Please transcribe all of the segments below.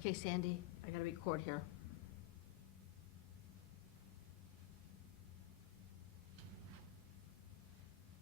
Okay, Sandy, I gotta record here.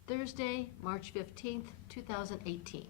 Thursday, March 15th, 2018.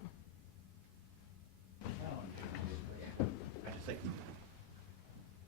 I just think.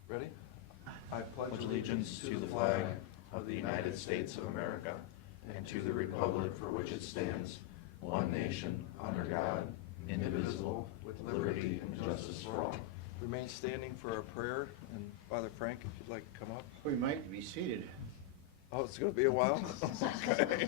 Ready? I pledge allegiance to the flag of the United States of America and to the republic for which it stands, one nation, under God, indivisible, with liberty and justice for all. Remain standing for a prayer, and Father Frank, if you'd like to come up. We might be seated. Oh, it's going to be a while? Okay.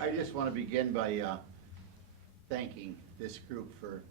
I just want to begin by thanking this group for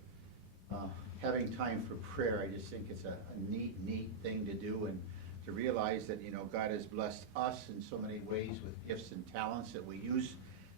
having time for prayer. I just think it's a neat thing to do, and to realize that, you know, God has blessed us in so many ways with gifts and talents that we use,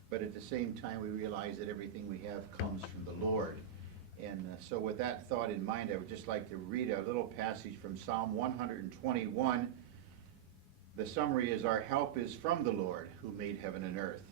but at the same time we realize that everything we have comes from the Lord. And so with that thought in mind, I would just like to read a little passage from Psalm 121. The summary is, our help is from the Lord who made heaven and earth.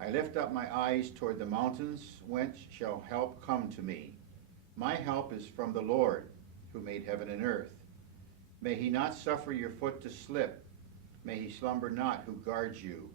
I lift up my eyes toward the mountains, whence shall help come to me? My help is from the Lord who made heaven and earth. May he not suffer your foot to slip. May he slumber not who guards you.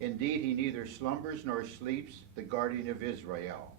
Indeed, he neither slumbers nor sleeps, the guardian of Israel.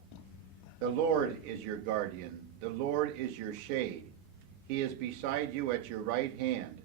The Lord is your guardian. The Lord is your shade. He is beside you at your right hand.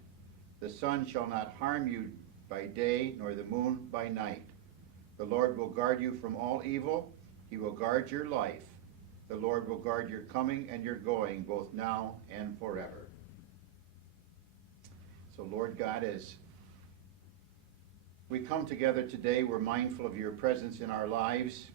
The sun shall not harm you by day, nor the moon by night. The Lord will guard you from all evil. He will guard your life. The Lord will guard your coming and your going, both now and forever. So Lord God, as we come together today, we're mindful of your presence in our lives.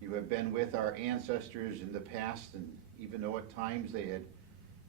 You have been with our ancestors in the past, and even though at times they had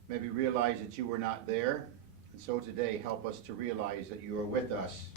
maybe realized that you were not there, and so today help us to realize that you are with us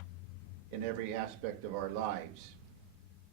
in every aspect of our lives.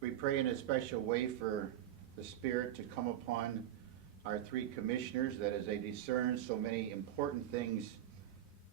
We pray in a special way for the Spirit to come upon our three commissioners, that as they discern so many important things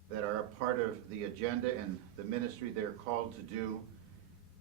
that are a part of the agenda and the ministry they're called to do,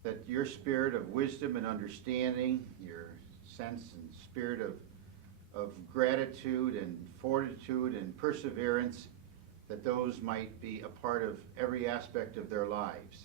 that your spirit of wisdom and understanding, your sense and spirit of gratitude and fortitude and perseverance, that those might be a part of every aspect of their lives.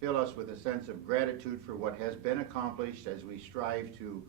Fill us with a sense of gratitude for what has been accomplished as we strive to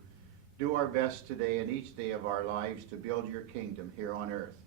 do our best today and each day of our lives to build your kingdom here on earth.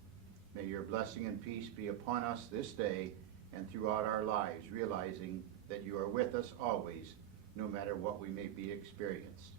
May your blessing and peace be upon us this day and throughout our lives, realizing that you are with us always, no matter what we may be experienced.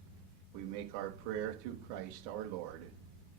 We make our prayer through Christ our Lord.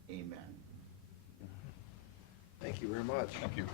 Amen. Thank you very much. Thank you.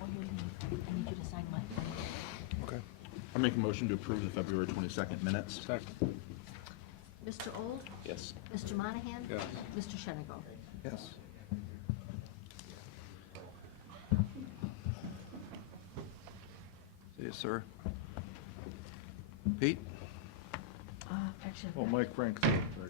I need you to sign my thing. Okay. I make a motion to approve the February 22nd minutes. Second. Mr. Old? Yes. Mr. Monahan? Yes. Mr. Shenigo? Yes. See you, sir. Pete? Actually. Well, Mike Frank.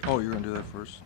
Oh, you're going to do that first?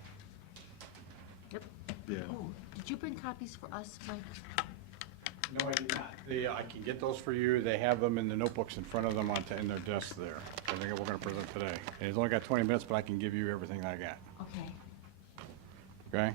Yep. Yeah. Oh, did you bring copies for us, Mike? No, I did not. I can get those for you. They have them in the notebooks in front of them in their desks there. I think we're going to present today. And it's only got 20 minutes, but I can give you everything I got. Okay. Okay?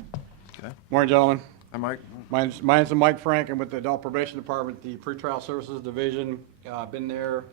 Okay. Morning, gentlemen. Hi, Mike. Mine's Mike Frank. I'm with the Adult Probation Department, the Pretrial Services Division. Been there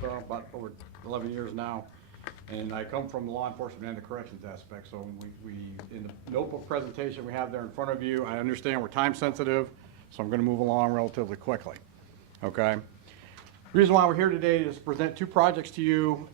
for about over 11 years now. And I come from the law enforcement and the corrections aspect. So we in the notebook presentation we have there in front of you, I understand we're time sensitive, so I'm going to move along relatively quickly. Okay? The reason why we're here today is to present two projects to you,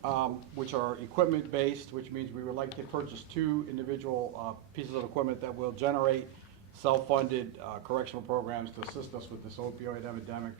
which are equipment-based, which means we would like to purchase two individual pieces of equipment that will generate self-funded correctional programs to assist us with this opioid epidemic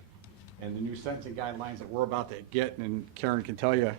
and the new sentencing guidelines that we're about to get, and Karen can tell you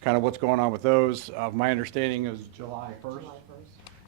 kind of what's going on with those. My understanding is July 1st.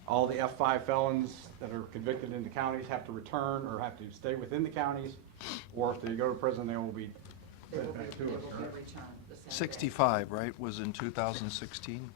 All the F5 felons that are convicted in the counties have to return or have to stay within the counties, or if they go to prison, they will be sent back to us. Right? 65, right, was in 2016?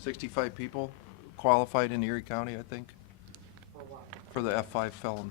65 people qualified in Erie County, I think, for the F5 felon.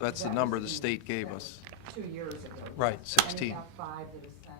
That's the number the state gave us. 2 years ago. Right, yes. 16. Any F5 that is sent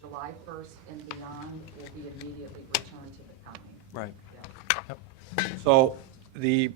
July 1st and beyond will be immediately returned to the county. Right. Yes. So the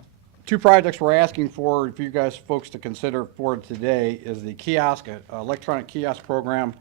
two projects we're asking for you guys folks to consider for today is the kiosk, electronic kiosk program.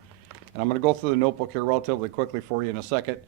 And I'm going to go through the notebook here relatively quickly for you in a second.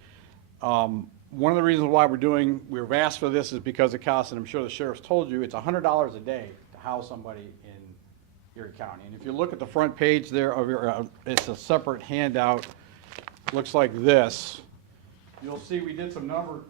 One of the reasons why we've asked for this is because it costs, and I'm sure the sheriff's told you, it's $100 a day to house somebody in Erie County. And if you look at the front page there of your, it's a separate handout, looks like this. You'll see we did some number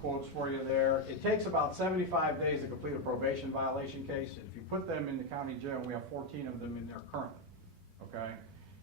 quotes for you there. It takes about 75 days to complete a probation violation case. If you put them in the county jail, we have 14 of them in there currently, okay?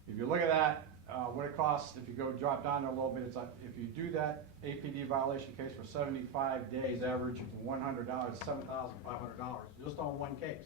If you look at that, what it costs, if you go drop down there a little bit, it's if you do that APD violation case for 75 days, average of $100, $7,500, just on one case.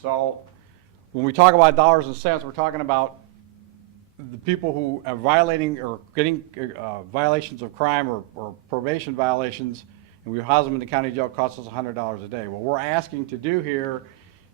So when we talk about dollars and cents, we're talking about the people who are violating or getting violations of crime or probation violations, and we house them in the county jail, costs us $100 a day. What we're asking to do here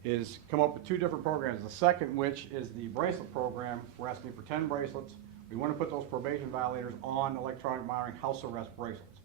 is come up with two different programs. The second, which is the bracelet program, we're asking for 10 bracelets. We want to put those probation violators on electronic monitoring house arrest bracelets.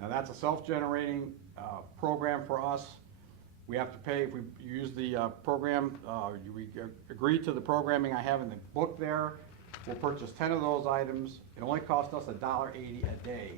Now that's a self-generating program for us. We have to pay, if we use the program, we agree to the programming I have in the book there. We'll purchase 10 of those items. It only costs us $1.80 a day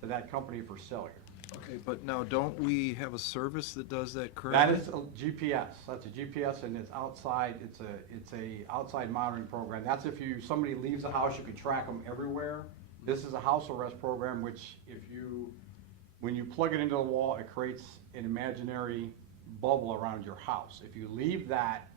to that company for cellular. Okay, but now, don't we have a service that does that That currently? is a GPS. That's a GPS, and it's outside. It's a outside monitoring program. That's if somebody leaves the house, you can track them everywhere. This is a house arrest program, which when you plug it into the wall, it creates an imaginary bubble around your house. If you leave that,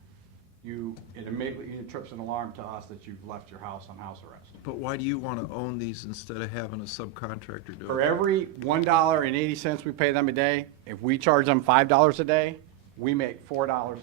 it immediately trips an alarm to us that you've left your house on house arrest. But why do you want to own these instead of having a subcontractor do For it? every $1.80 we pay them a day, if we charge them $5 a day, we make $4.20.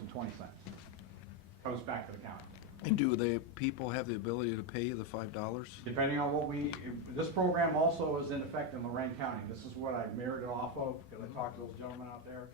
Comes back to the county. And do people have the ability to pay you the $5? Depending on this program also is in effect in Lorraine County. This is what I mirrored it off of, because I talked to those gentlemen out there.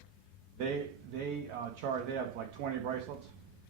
They have like 20 bracelets.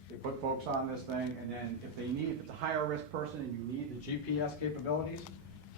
They put folks on this thing, and then if it's a higher risk person and you need the GPS capabilities,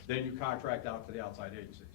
then you contract out to the outside agencies.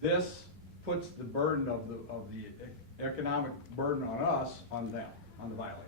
This puts the burden of the economic burden on us, on them, on the violators.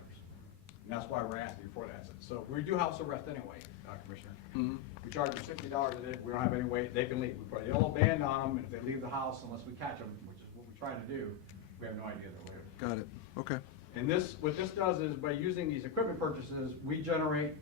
And that's why we're asking for that. So we do house arrest anyway, Commissioner. Mm-hmm. We charge them $60 a day. We don't have any way, they can leave. We put a yellow band on them, and if they leave the house, unless we catch them, which is what we try to do, we have no idea they're leaving. Got it, okay. And what this does is, by using these equipment purchases, we generate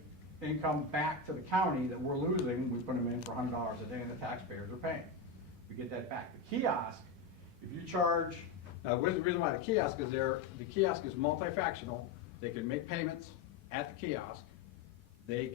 income back to the county that we're losing. We put them in for $100 a day, and the taxpayers are paying. We get that back. The kiosk, if you charge, the reason why the kiosk is there, the kiosk is multifactional. They can make payments at the kiosk. They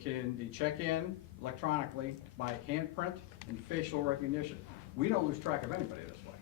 check in electronically by handprint and facial recognition. We don't lose track of anybody this way.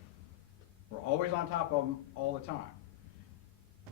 We're always on top of them all the time.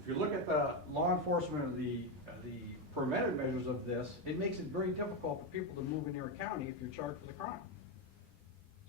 If you look at the law enforcement of the preventive measures of this, it makes it very difficult for people to move in Erie County if you're charged with a crime.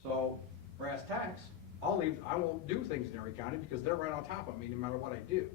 So, brass tacks, I won't do things in Erie County because they're right on top of me no matter what I do.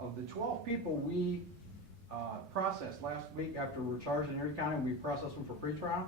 Of the 12 people we processed last week after we were charged in Erie County and we processed them for pretrial,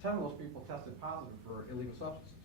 10 of those people tested positive for illegal substances.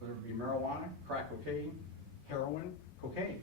Whether it be marijuana, crack cocaine, heroin, cocaine.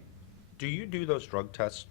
Do you do those drug tests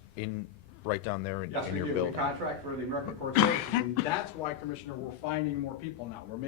right down there in Yes, we your do. building? We contract for the American Court Services, and that's why, Commissioner, we're finding more people now. When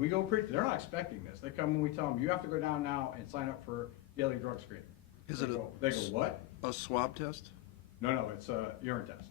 we go they're not expecting this. They come when we tell them, you have to go down now and sign up for daily drug screening. They go, what? A swab test? No, it's a urine test.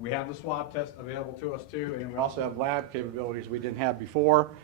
We have the swab test available to us too, and we also have lab capabilities we didn't have before.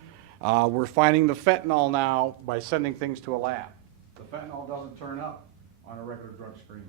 We're finding the fentanyl now by sending things to a lab. The fentanyl doesn't turn up on a regular drug screen.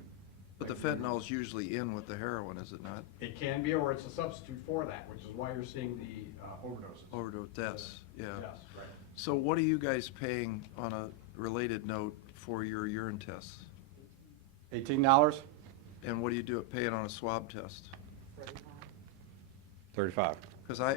But the fentanyl's usually in with the heroin, is it not? It can be, or it's a substitute for that, which is why you're seeing the overdoses. Overdose deaths, yeah. Yes, right. So what are you guys paying, on a related note, for your urine tests? $18? And what do you paying on a swab test? 35. Because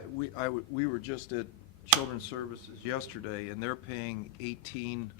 we were just at Children's Services yesterday, and they're paying 18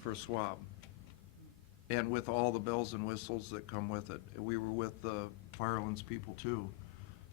for a swab. And with all the bells and whistles that come with it. We were with the Firelands people too.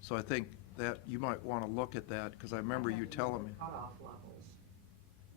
So I think that you might want to look at that, because I remember you telling me. Cutoff levels.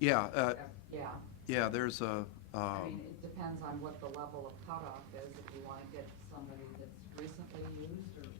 Yeah, Yeah. yeah, there's I mean, it depends on what the level of cutoff is, if you want to get somebody that's recently used, or,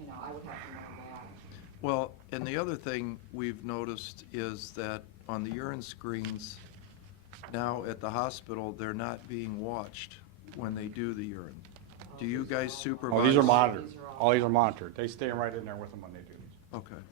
you know, I would have to know that. Well, and the other thing we've noticed is that on the urine screens, now at the hospital, they're not being watched when they do the urine. Do you guys supervise? Oh, these are monitored. These are all- All these are monitored. They stay right in there with them when they do these. Okay.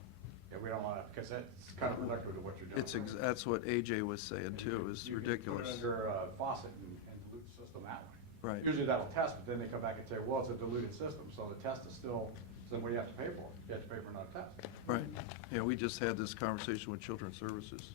Yeah, we don't want to, because that's kind of reductive to what you're doing. That's what AJ was saying too, is You can ridiculous. Put it under a faucet and dilute the system that way. Right. Usually that'll test, but then they come back and say, well, it's a diluted system, so the test is still, so then what do you have to pay for? You have to pay for another test. Right. Yeah, we just had this conversation with Children's Services.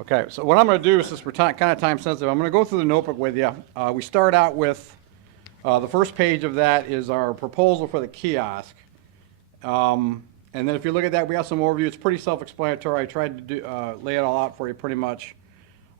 Okay, so what I'm going to do, since we're kind of time sensitive, I'm going to go through the notebook with you. We start out with, the first page of that is our proposal for the kiosk. And then if you look at that, we have some overview. It's pretty self-explanatory. I tried to do, lay it all out for you pretty much.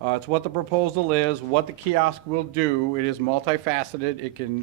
It's what the proposal is, what the kiosk will do. It is multifaceted. It can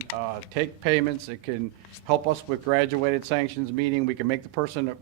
take payments. It can help us with graduated sanctions, meaning we can make the person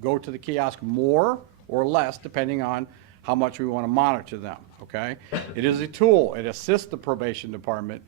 go to the kiosk more or less, depending on how much we want to monitor them, okay? It is a tool. It assists the probation department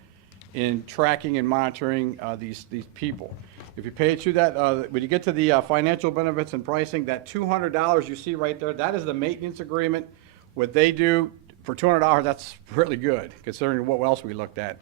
in tracking and monitoring these people. If you pay through that, when you get to the financial benefits and pricing, that $200 you see right there, that is the maintenance agreement. What they do for $200, that's really good, considering what else we looked at.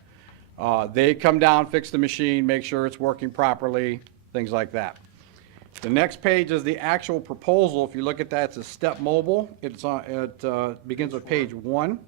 They come down, fix the machine, make sure it's working properly, things like that. The next page is the actual proposal. If you look at that, it's a step mobile. It's on, it begins with page 1.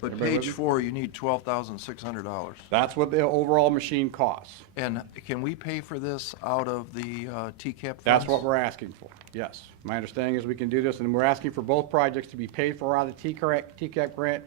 But Everybody with page me? 4, you need $12,600. That's what the overall machine costs. And can we pay for this out of the TCAP funds? That's what we're asking for, yes. My understanding is we can do this, and we're asking for both projects to be paid for out of the TCAP grant,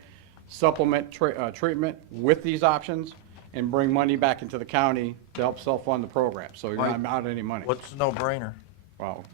supplement treatment with these options, and bring money back into the county to help self-fund the program. So you're not out any money. What's a no-brainer? Wow.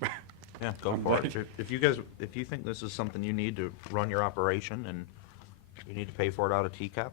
Yeah, go for it. If you guys, if you think this is something you need to run your operation and you need to pay for it out of TCAP,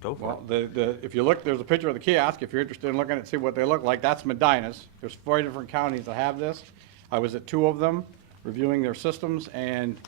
go for Well, if you look, there's a picture of the kiosk. If you're interested in looking at, see what they look like, that's Medina's. There's 4 different counties that have this. I was at 2 of them, reviewing their systems, and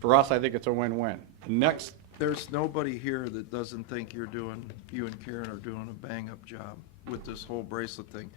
for us, I think it's a win-win. Next, There's nobody here that doesn't think you and Karen are doing a bang-up job with this whole bracelet thing.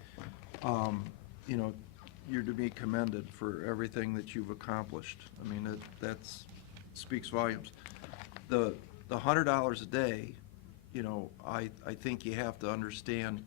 You know, you're to be commended for everything that you've accomplished. I mean, that's speaks volumes. The $100 a day, you know, I think you have to understand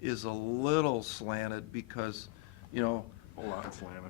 is a little slanted because, you know.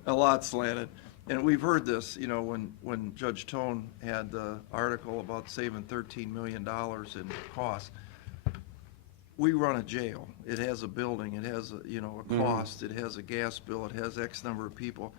A lot slanted. And we've heard this, you know, when Judge Tone had the article about saving $13 million in costs. We run a jail. It has a building, it has, a cost, it has a gas bill, it has X number of people.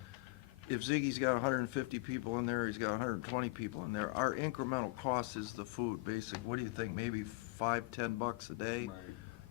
If Ziggy's got 150 people in there, he's got 120 people in there. Our incremental cost is the food, basic. What do you think, maybe $5-10 a day?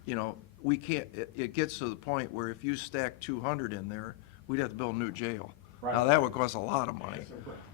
You know, we can't, it gets to the point where if you stack 200 in there, we'd have to build a new jail. Right. Now, that would cost a lot of money.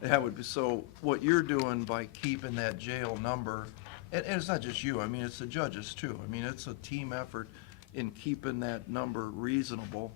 That would be, so what you're doing by keeping that jail number, and it's not just you, I mean, it's the judges too. I mean, it's a team effort in keeping that number reasonable,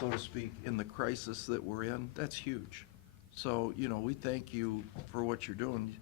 so to speak, in the crisis that we're in. That's huge. So, you know, we thank you for what you're doing.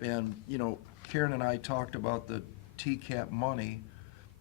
And, you know, Karen and I talked about the TCAP money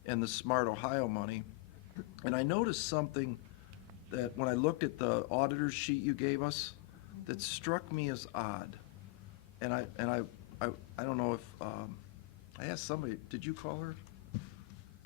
and the Smart Ohio money, and I noticed something that when I looked at the auditor's sheet you gave us, that struck me as odd. And I don't know if, I asked somebody, did you call her?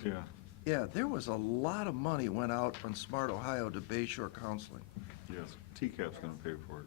Yeah, Yeah, there was a lot of money went out on Smart Ohio to Bayshore Counseling. yes, TCAP's gonna pay for it.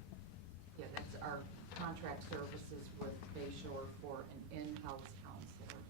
Yeah, that's our contract services with Bayshore for an in-house counselor.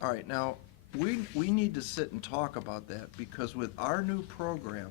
All right, now, we need to sit and talk about that, because with our new program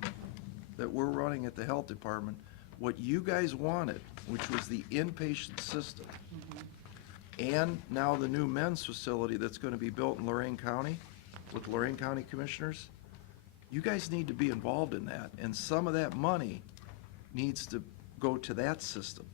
that we're running at the health department, what you guys wanted, which was the inpatient system, and now the new men's facility that's gonna be built in Lorraine County, with Lorraine County Commissioners, you guys need to be involved in that, and some of that money needs to go to that system.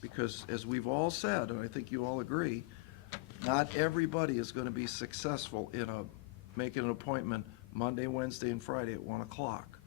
Because as we've all said, and I think you all agree, not everybody is gonna be successful in making an appointment Monday, Wednesday, and Friday at 1 o'clock.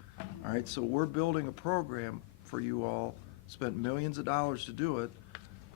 All right, so we're building a program for you all, spent millions of dollars to do it,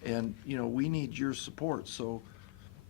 And, you know, we need your support. So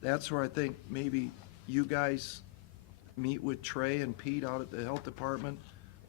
that's where I think maybe you guys meet with Trey and Pete out at the health department.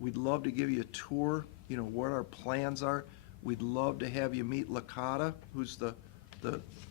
We'd love to give you a tour, you know, what our plans are. We'd love to have you meet Lakata, who's the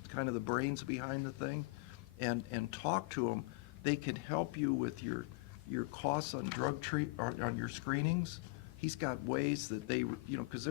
kind of the brains behind the thing, and talk to them. They can help you with your costs on drug or on your screenings. He's got ways that they, you know, because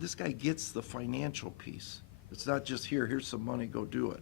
this guy gets the financial piece. It's not just here's some money, go do it.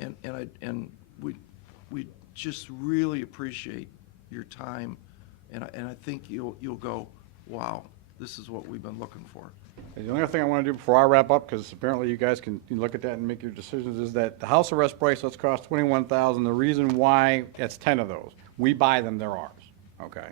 And we just really appreciate your time, and I think you'll go, wow, this is what we've been looking for. The only other thing I want to do before I wrap up, because apparently you guys can look at that and make your decisions, is that the house arrest bracelets cost $21,000. The reason why, that's 10 of those. We buy them, they're ours, okay?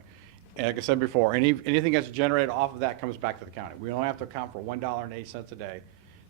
And like I said before, anything that's generated off of that comes back to the county. We don't have to account for $1.08 a day.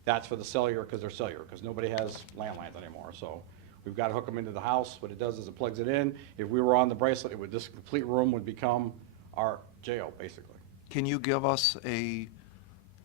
That's for the cellular, because they're cellular, because nobody has landlines anymore. So we've got to hook them into the house. What it does is it plugs it in. If we were on the bracelet, this complete room would become our jail, basically. Can you give us a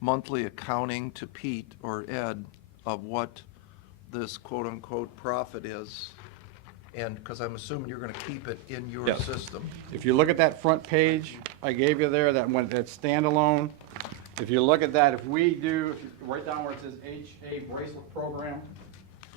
monthly accounting to Pete or Ed of what this quote-unquote profit is? And, because I'm assuming you're going to keep it in your Yes. system. If you look at that front page I gave you there, that's standalone, if you look at that, if we do, right down where it says HA bracelet program,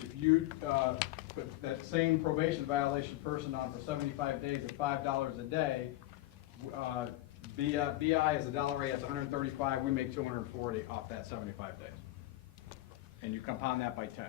if you put that same probation violation person on for 75 days at $5 a day, BI is $1.08, that's 135, we make 240 off that 75 days. And you compound that by 10.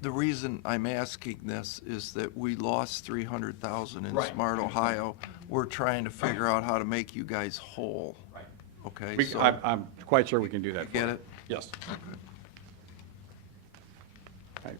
The reason I'm asking this is that we lost 300,000 in Right. Smart, Ohio. We're trying to figure out how to make you guys whole. Right. Okay, so, I'm quite sure we can do that. get it? Yes.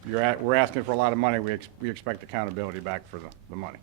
We're asking for a lot of money, we expect accountability back for the money.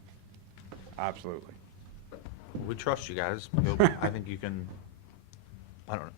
Absolutely. We trust you guys. I think you can, I don't know.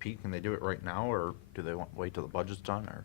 Pete, can they do it right now, or do they wait till the budget's done, or?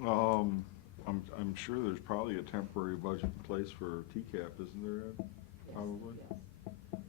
I'm sure there's probably a temporary budget in place for TCAP, isn't there, Ed? Probably,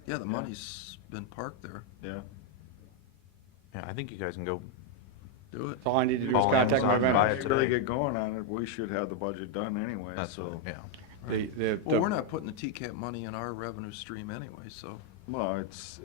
Yeah, the money's been parked there. yeah. Yeah, I think you guys can go. Do it. All I need to do is Call contact my Amazon, buy vendor. it If we really today. get going on it, we should have the budget done anyway, That's so. yeah. Well, we're not putting the TCAP money in our revenue stream anyway, so. Well, it's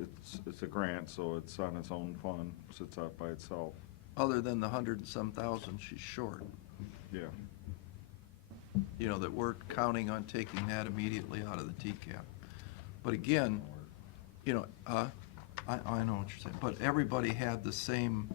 a grant, so it's on its own fund, sits out by itself, Other than the 100 and some thousand she's short, yeah. you know, that we're counting on taking that immediately out of the TCAP. But again, you know, I know what you're saying, but everybody had the same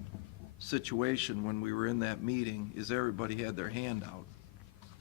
situation when we were in that meeting, is everybody had their hand out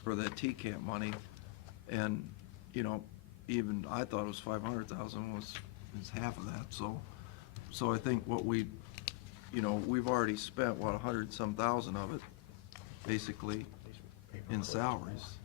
for that TCAP money. And, you know, even I thought it was 500,000 was half of that, so I think what you know, we've already spent, 100 some thousand of it, basically, in salaries.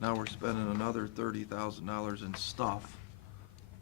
Now we're spending another $30,000 in stuff.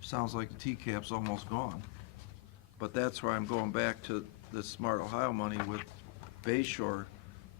Sounds like the TCAP's almost gone. But that's where I'm going back to the Smart Ohio money with Bayshore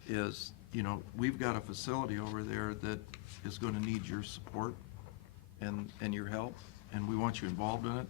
is, you know, we've got a facility over there that is gonna need your support and your help, and we want you involved in it,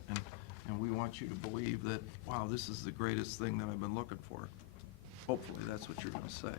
and we want you to believe that, wow, this is the greatest thing that I've been looking for. Hopefully, that's what you're gonna say.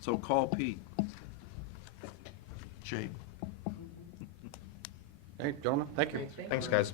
So call Pete. Shane. Hey, gentlemen, thank you. Thanks, guys.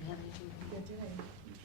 You have anything good today?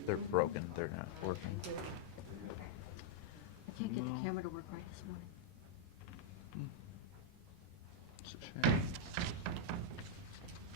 They're broken, they're not working. I can't get the camera to work right this morning. It's a shame.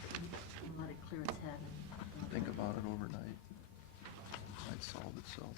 I'll let it clear its head and. Think about it overnight. Might solve itself.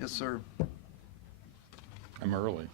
Yes, sir. I'm early.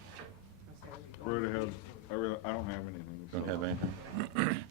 Right ahead, I don't have anything. Don't so- have anything.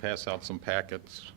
Pass out some packets.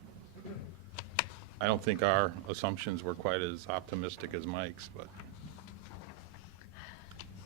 I don't think our assumptions were quite as optimistic as Mike's, but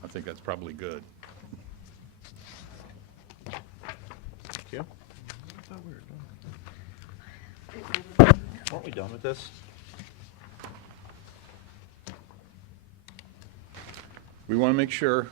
I think that's probably good. Thank you. Weren't we done with this? We want to make sure,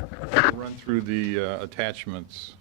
we'll run through the attachments,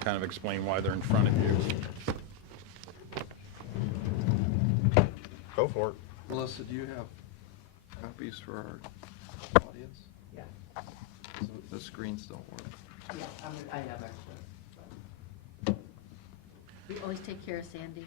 kind of explain why they're in front of you. Go for it. Melissa, do you have copies for our audience? Yeah, So the screens don't work. yeah, I have extra. We always take care of Sandy.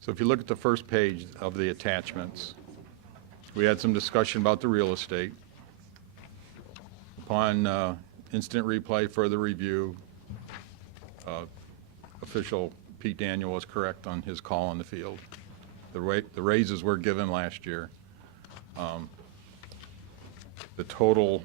So if you look at the first page of the attachments, we had some discussion about the real estate. Upon instant replay, further review, official Pete Daniel was correct on his call on the field. The raises were given last year. The total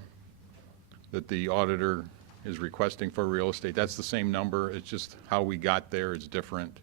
that the auditor is requesting for real estate, that's the same number, it's just how we got there is different.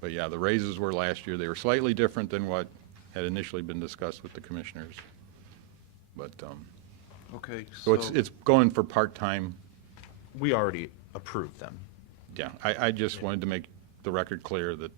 But yeah, the raises were last year, they were slightly different than what had initially been discussed with the commissioners. But, Okay, so it's going for part-time, We already approved them. yeah. I just wanted to make the record clear that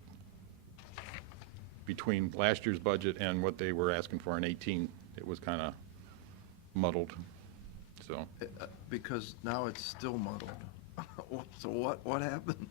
between last year's budget and what they were asking for in 18, it was kind of muddled, so. because now it's still muddled. So what happened?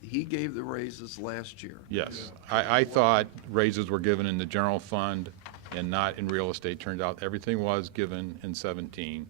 He gave the raises last year. Yes, I thought raises were given in the general fund and not in real estate. Turned out everything was given in 17,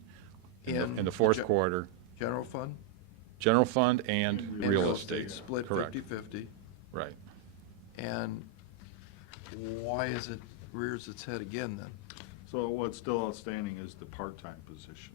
in the fourth quarter. General fund? General fund and And real estate. Split Correct. 50/50. Right. And why is it rears its head again then? So what's still outstanding is the part-time position.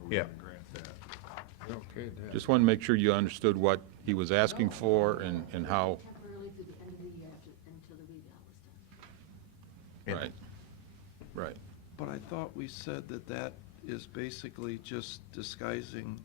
Are we Yeah. gonna grant that? Just want to make sure you understood what he was asking for and how, Temporarily through the end of the year until the reval is done. right, right. But I thought we said that that is basically just disguising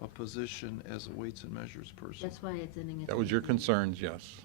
a position as a weights and measures person. That's why it's ending at. That was your concerns, yes.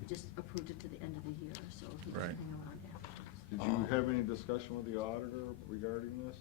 We just approved it to the end of the year, so he can Right. hang around afterwards. Did you have any discussion with the auditor regarding this?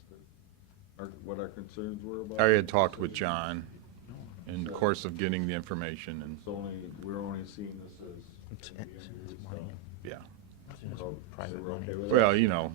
What our concerns were about? I had talked with John in the course of getting the information, and, It's only, we're only seeing this as. It's at the end of the money. year, yeah. so Private we're okay money. with Well, that? you know,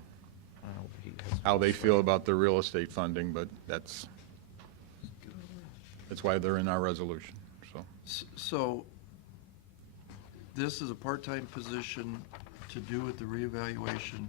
I don't know if he has- how they feel about their real estate funding, but that's why they're in our resolution, so. So, this is a part-time position to do with the reevaluation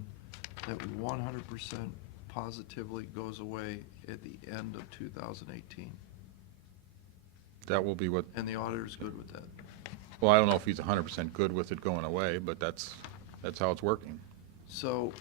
that 100% positively goes away at the end of 2018. That will be what, And the auditor's good with that. well, I don't know if he's 100% good with it going away, but that's how it's working. So,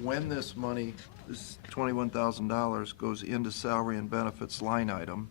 when this money, this $21,000 goes into salary and benefits line item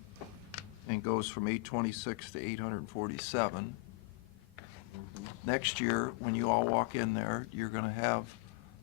and goes from 826 to 847, next year, when you all walk in there, you're gonna have,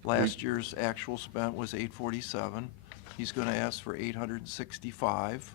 last year's actual spent was 847. He's gonna ask for 865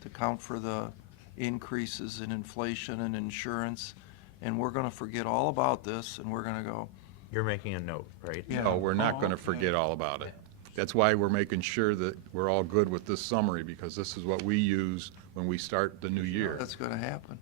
to count for the increases in inflation and insurance, and we're gonna forget all about this, and we're gonna go, You're making a note, right? Yeah. No, we're not Oh, going to okay. forget all about it. That's why we're making sure that we're all good with this summary, because this is what we use when we start the new year. that's gonna happen.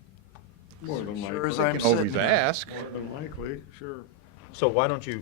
More than Sure as likely. I'm You can sitting always here. ask. More than likely, sure. So why don't you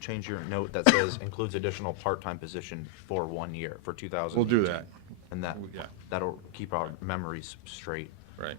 change your note that says includes additional part-time position for 1 year, for 2000? We'll do that, And Yeah. that'll keep our memories straight. right.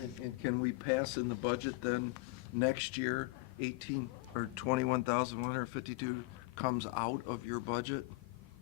And can we pass in the budget then, next year, 21,152 comes out of your budget?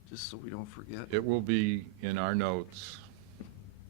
Just so we don't forget. It will be in our notes,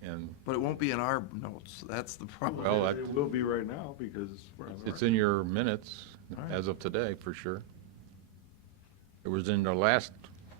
and But it won't be in our notes, that's the problem. Well, It will be right now because. it's in your minutes as of today, for sure. It was in the last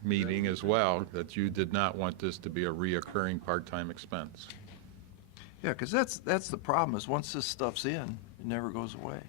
meeting as well, that you did not want this to be a reoccurring part-time expense. Yeah, because that's the problem, is once this stuff's in, it never goes away.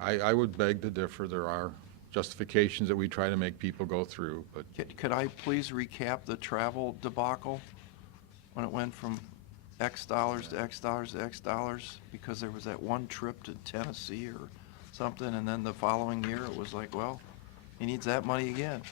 I would beg to differ. There are justifications that we try to make people go through, but Could I please recap the travel debacle? When it went from X dollars to X dollars to X dollars, because there was that one trip to Tennessee or something, and then the following year, it was like, well, he needs that money again.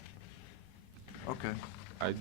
Okay, I,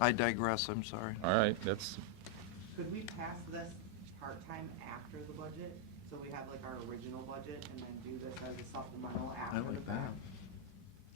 I digress, I'm sorry. all right, that's Could we pass this part-time after the budget? So we have like our original budget and then do this as a supplemental after the like that. fact?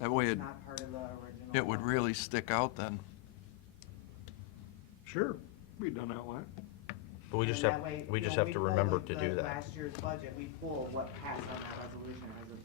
That way It's not part of the original. it would budget. really stick out then. Sure, be done that way. But we And just that have, way, we you just know, have to pull remember like to the do that. Last year's budget, we pull what passed on that resolution as of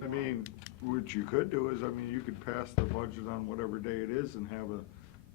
3/31. I mean, what you could do is, I mean, you could pass the budget on whatever day it is and have a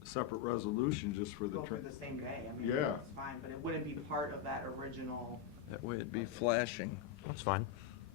separate resolution just for the. Go through the same day, I mean, Yeah. it's fine, but it wouldn't be part of that original. That way it'd be flashing. That's fine.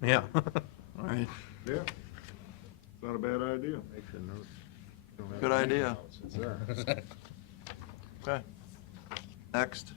Yeah. All right, Yeah, not a bad idea. good idea. Okay. Next.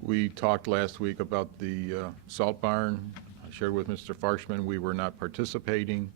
We talked last week about the salt barn. I shared with Mr. Farshman, we were not participating.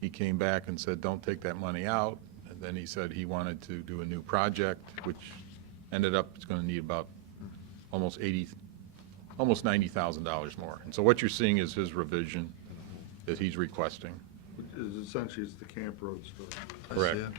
He came back and said, don't take that money out. And then he said he wanted to do a new project, which ended up, it's going to need about almost $90,000 more. And so what you're seeing is his revision that he's requesting. Which is essentially it's the Camp Road stuff. I Correct. see it.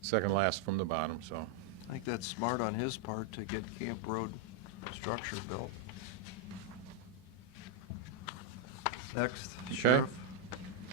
Second last from the bottom, so. I think that's smart on his part to get Camp Road structure built. Next, Sheriff.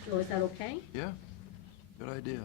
So is that okay? Yeah, good idea.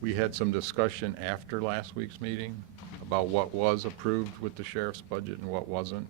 We had some discussion after last week's meeting about what was approved with the sheriff's budget and what wasn't.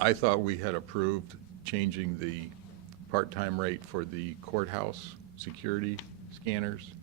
I thought we had approved changing the part-time rate for the courthouse security scanners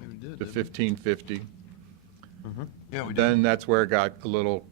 Maybe we did. to didn't we? $15.50. Yeah, we did. Then that's where it got a little,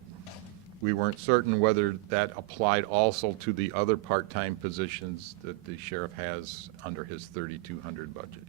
we weren't certain whether that applied also to the other part-time positions that the sheriff has under his 3,200 budget,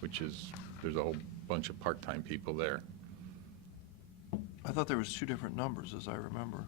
which is, there's a whole bunch of part-time people there. I thought there was two different numbers, as I remember.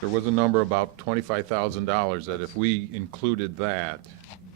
There was a number about $25,000 that if we included that,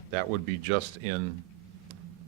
that would be just in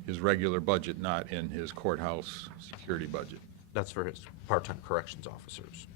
his regular budget, not in his courthouse security budget. That's for his part-time corrections officers.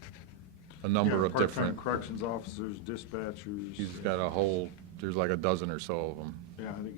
A number Yeah, of part-time different, corrections officers, dispatchers. he's got a whole, there's like a dozen or so of them. Yeah, I think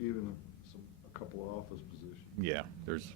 even a couple of office positions. Yeah, there's,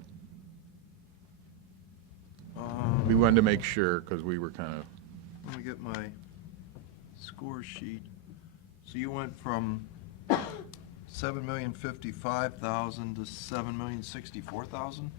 Um, we wanted to make sure, because we were kind of, Let me get my score sheet. So you went from 7,055,000 to 7,064,000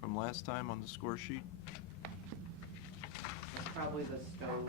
from last time on the score sheet? It's probably the stove.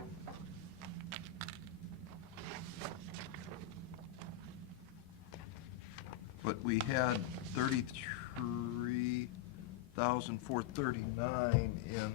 But we had 33,439 in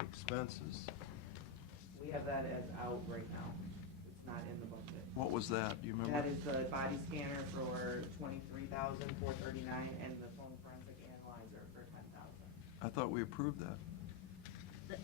expenses. We have that as out right now. It's not in the budget. What was that? Do you That remember? is the body scanner for 23,439 and the phone forensic analyzer for 10,000. I thought we approved that.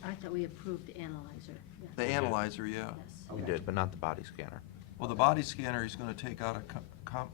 I thought we approved the analyzer. Yes. The analyzer, yeah. Yes. We did, but not the body scanner. Well, the body scanner, he's gonna take out a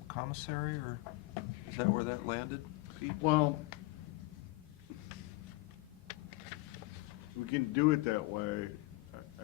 commissary, or is that where that landed, Pete? Well, we can do it that way.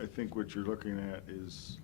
I think what you're looking at is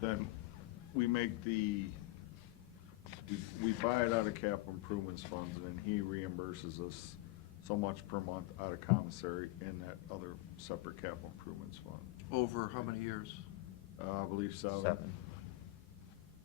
then we make we buy it out of capital improvements funds, and then he reimburses us so much per month out of commissary in that other separate capital improvements fund. Over how many years? I believe 7.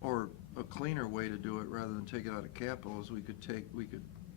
Or a cleaner way to do it, rather than take it out of capital, is we could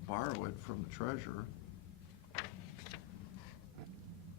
borrow it from the treasurer.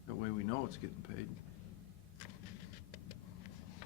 That way we know it's getting paid.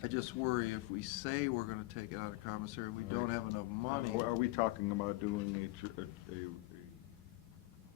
I just worry if we say we're gonna take it out of commissary, we don't have enough money. Are we talking about doing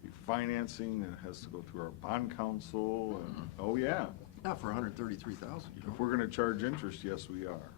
a financing that has to go through our bond council? And oh, yeah. Not for 133,000, you If know. we're gonna charge interest, yes, we are.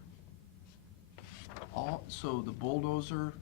So the bulldozer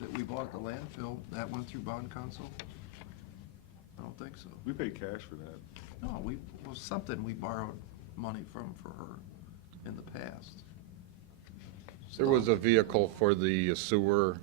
that we bought at the landfill, that went through bond council? I don't think so. We pay cash for that. No, something we borrowed money from for her in the past. there was a vehicle for the sewer,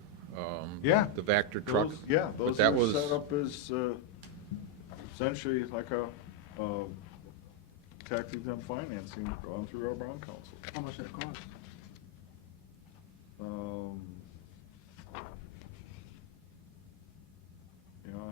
Yeah. the Vector truck. Yeah, but those that are was- set up as essentially like a tax exempt financing going through our bond council. How much did it cost?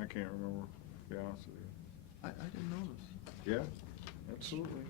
I can't remember, to be honest with you. I didn't notice. Yeah, absolutely.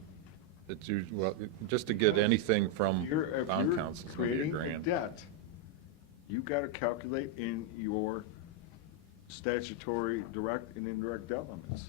It's usually, well, just to get anything from If bond you're council, it's gonna be a creating a grand. debt, you gotta calculate in your statutory direct and indirect debt limits.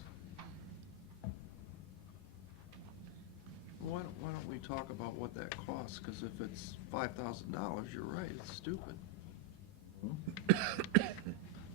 Why don't we talk about what that costs? Because if it's $5,000, you're right, it's stupid.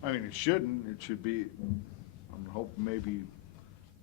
I mean, it shouldn't, it should be, I'm hoping maybe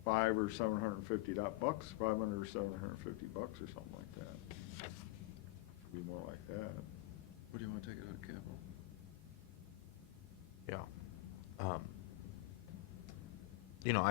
$500 or $750 bucks, $500 or $750 bucks or something like that. Should be more like that. What do you want to take it out of capital? Yeah. You know,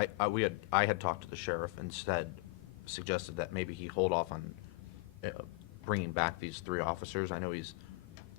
I had talked to the sheriff and suggested that maybe he hold off on bringing back these 3 officers. I know he's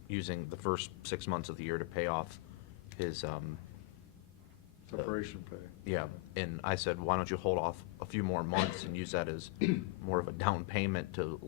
using the first 6 months of the year to pay off his, Separation pay. yeah, and I said, why don't you hold off a few more months and use that as more of a down payment to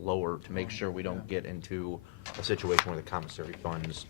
make sure we don't get into a situation where the commissary funds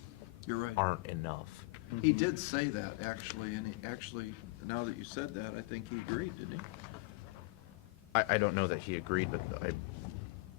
You're right. aren't enough. He did say that, actually, and he actually, now that you said that, I think he agreed, didn't he? I don't know that he agreed, but I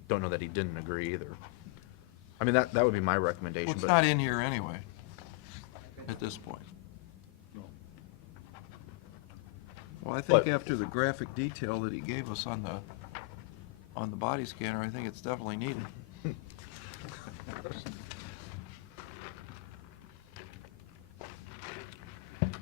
don't know that he didn't agree either. I mean, that would be my recommendation, Well, it's but. not in here anyway, at this point. No. Well, I think But- after the graphic detail that he gave us on the body scanner, I think it's definitely needed.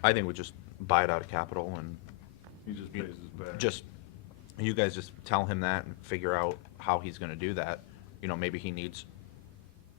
I think we just buy it out of capital and He just pays his back. you guys just tell him that and figure out how he's gonna do that. You know, maybe he needs,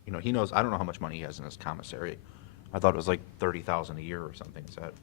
you know, he knows, I don't know how much money he has in his commissary. I thought it was like 30,000 a year or something, is that?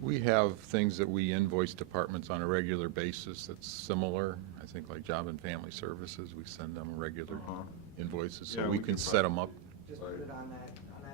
We have things that we invoice departments on a regular basis that's similar. I think like Job and Family Services, we send them regular Uh-huh. invoices, Yeah, so we we can can set them up. Just put it on that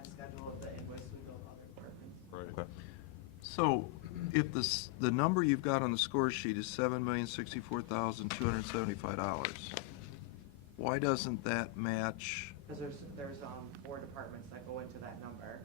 schedule of the invoice we bill other departments. Right. Okay. So if the number you've got on the score sheet is $7,064,275, why doesn't that match? Because there's 4 departments that go into that number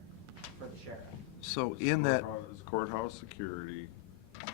for the sheriff. So in that, It's courthouse security,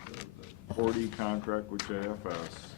the 4D contract with JFS,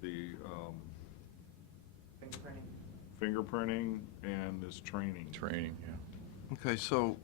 the Fingerprinting. fingerprinting, and this training. Training, yeah. okay, so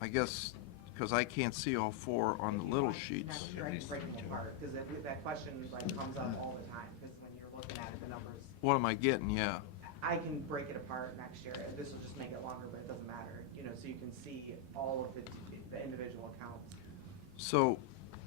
I guess, because I can't see all 4 on the little sheets. Next year I can break them apart, because that question like comes up all the time, because when you're looking at it, the numbers, What am I getting? Yeah. I can break it apart next year, and this will just make it longer, but it doesn't matter, you know, so you can see all of the individual accounts. So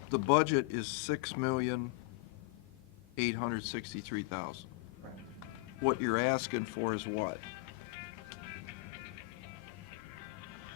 the budget is $6,863,000. Right. What you're asking for is what?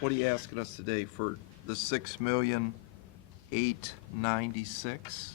What are you asking us today for the $6,896,000?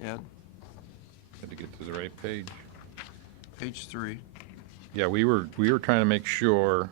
Ed, Had to get to the right page. page 3. Yeah, we were trying to make sure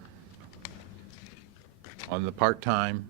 on the part-time,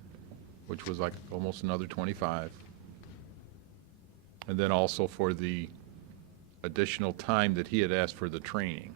which was like almost another 25, and then also for the additional time that he had asked for the training,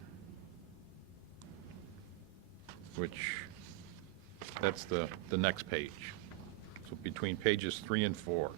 which, that's the next page. So between pages 3 and 4.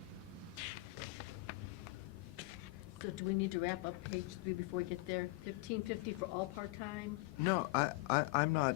So do we need to wrap up page 3 before we get there? 1550 for all part-time? No, I'm not,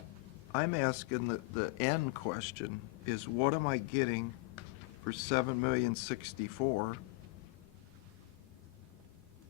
I'm asking the end question is what am I getting for $7,064,000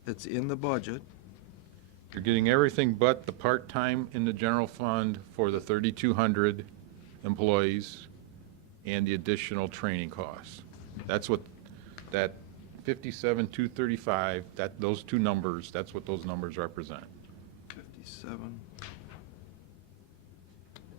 that's in the budget? You're getting everything but the part-time in the general fund for the 3,200 employees and the additional training costs. That's what, that 57,235, those two numbers, that's what those numbers represent. 57.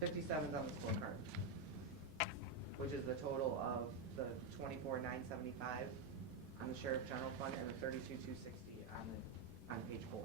57's on the scorecard, which is the total of the 24,975 on the sheriff general fund and the 32,260 on page 4.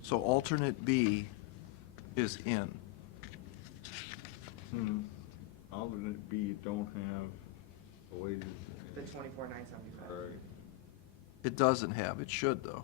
So alternate B is in. Alternate B, you don't have the wages. The 24,975. Right. It doesn't have, it should though.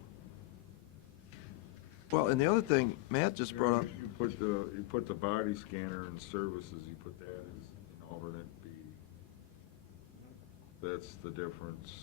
Well, and the other thing Matt just brought up, You put the body scanner and services, you put that as an alternate B. That's the difference.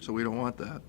so we don't want that.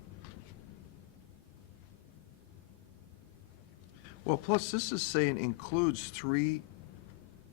Well, plus this is saying includes 3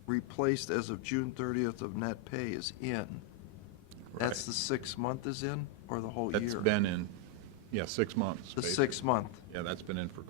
replaced as of June 30th of net pay is in. That's the 6 month is in, or the whole year? That's been in, yeah, 6 months. The basically. 6 month. Yeah, that's been in for,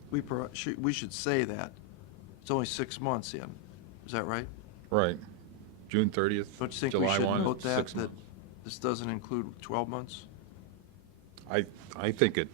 We should say that. It's only 6 months in. Is that right? right. June 30th, Don't you think we July should 1, note that, 6 that months. this doesn't include 12 months? I think it,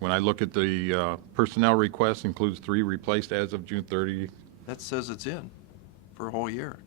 when I look at the personnel request, includes 3 replaced as of June 30th. That says it's in for a whole year.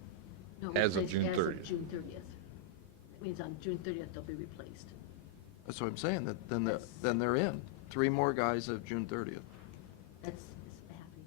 No, As of replaced June As 30th. of June 30th. That means on June 30th, they'll be replaced. That's what I'm saying, that then they're in. 3 more guys of June 30th. That's half a year.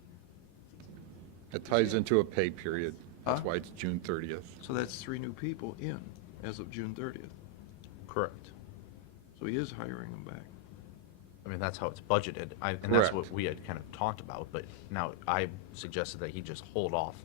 6 months. It ties into a pay period. That's Huh? why it's June 30th. So that's 3 new people in as of June 30th. Correct. So he is hiring them back. I mean, that's how it's budgeted, and that's Correct. what we had kind of talked about, but now I suggested that he just hold off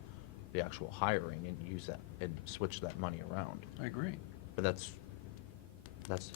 the actual hiring and use that, and switch that money around. I agree. But that's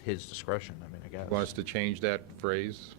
his discretion, I mean, I guess. Want us to change that phrase?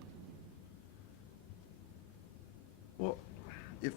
Well, if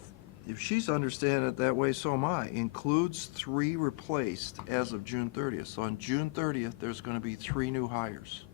she's understanding it that way, so am I. Includes 3 replaced as of June 30th. So on June 30th, there's going to be 3 new hires.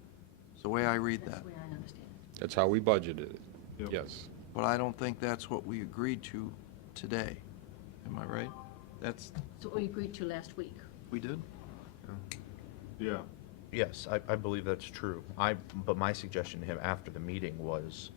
It's the way I read That's that. the way I understand it. That's how we budgeted it. Yep. Yes. But I don't think that's what we agreed to today. Am I right? That's, So we agreed to last week. we did? Yeah. Yes, I believe that's true. But my suggestion to him after the meeting was,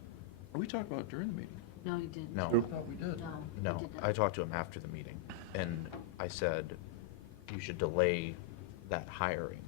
Are we talking about it during the meeting? No, you didn't. No. I thought we did. No. we no, did not. I talked to him after the meeting, and I said, you should delay that hiring.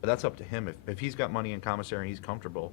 But that's up to him. If he's got money in commissary and he's comfortable,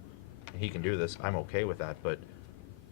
and he can do this, I'm okay with that, but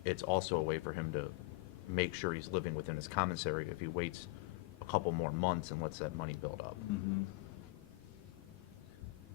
it's also a way for him to make sure he's living within his commissary if he waits a couple more months and lets that money build up. Mm-hmm.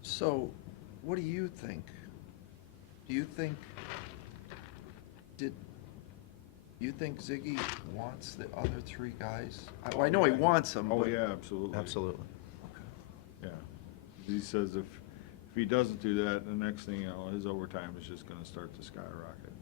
So, what do you think? Do you think, you think Ziggy wants the other 3 guys? I know he wants them, Oh, but. yeah, absolutely. Absolutely. Yeah. He says if he doesn't do that, the next thing you know, his overtime is just gonna start to skyrocket.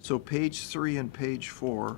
So page 3 and page 4,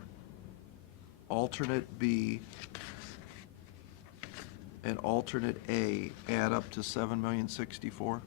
alternate B and alternate A add up to 7,064,000?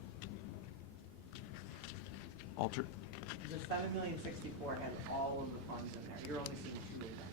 The 7,064,000 has all of the funds in there, you're only seeing 2 of them.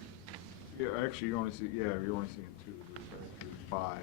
Yeah, actually, you're only seeing 2. There's actually 5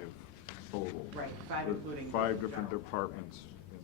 total. Right, 5 With including. 5 different general. departments, and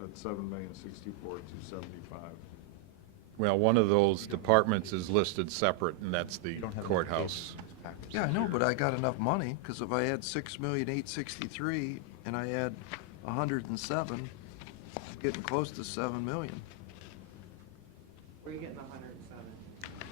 that's 7,064,275. Well, one of those departments is listed separate, and that's the You don't have courthouse. packets. Yeah, I know, but I got enough money, because if I add 6,863,000 and I add 107, I'm getting close to 7 million. Where are you getting the 107?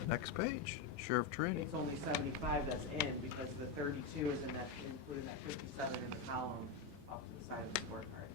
The next page, sheriff training. It's only 75 that's in, because the 32 is in that, including that 57 in the column off to the side of the scorecard.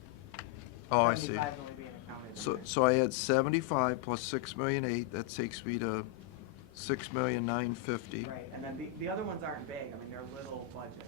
Oh, I see. 75 only being accounted in So, there. so I had 75 plus 6,008,000, that takes me to 6,950,000. Right, and then the other ones aren't big, I mean, they're little budgets.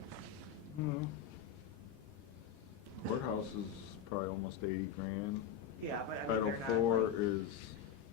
Courthouse is probably almost 80 grand. Yeah, but I mean, Title they're not 4 like, is,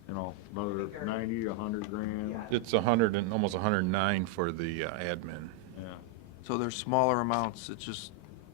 another they're- 90, 100 grand. Yeah. It's 100 and, almost 109 for the admin. Yeah. So they're smaller amounts, it just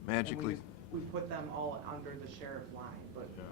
and magically, we put them all under the sheriff line, but Yeah.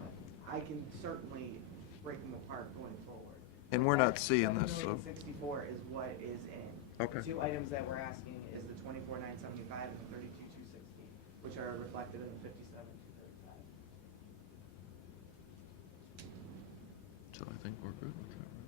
I can certainly break them apart going forward. and we're not seeing this, so. 7,064,000 is what is in. Okay. The 2 items that we're asking is the 24,975 and the 32,260, which are reflected in the 57,235. So I think we're good with that, right?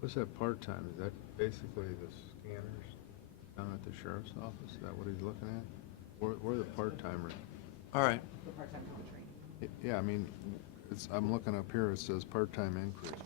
What's that part-time? Is that basically the scanners down at the sheriff's office? Is that what he's looking at? Where the part-timers? All right, The part-time help training. Yeah, I mean, I'm looking up here, it says part-time increase, $1.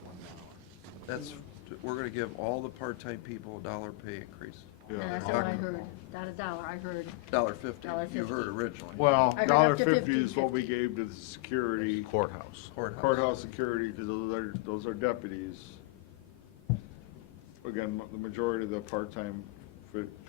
that's, we're gonna give all the part-time people a $1 pay increase. Yeah. That's what I heard, not a dollar, I heard. $1.50, you heard $1.50. originally. Well, I heard up to $1.50 is what we 15.50. gave to the security, Courthouse. courthouse security, because those are deputies. Again, the majority of the part-time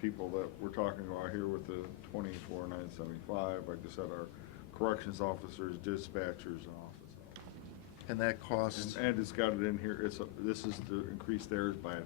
people that we're talking about here with the 24,975, like I said, are corrections officers, dispatchers, and office hours. And that costs, And it's got it in here, this is to increase theirs by $1.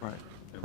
right.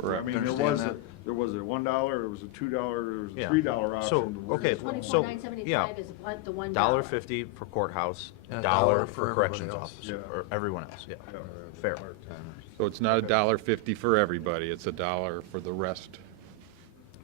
I mean, Understand there was a $1, there was a $2, there was a Yeah. $3 option. So, okay, so, 24,975 is what, the $1. $1.50 for courthouse, And dollar $1 for for corrections everybody else. officer, Yeah. or everyone else, yeah. Yeah. Fair. Part-timers. So it's not $1.50 for everybody, it's $1 for the rest.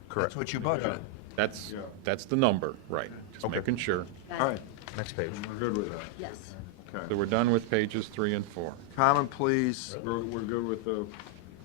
Correct. That's what you budgeted. That's, Yeah. that's the number, right, just Okay. making sure. Got All it. right. Next page. We're good with that. Yes. So Okay. we're done with pages 3 and 4. Common pleas, We're good with the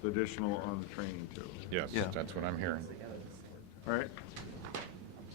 additional on the training too. Yes, Yeah. that's what I'm hearing. All right?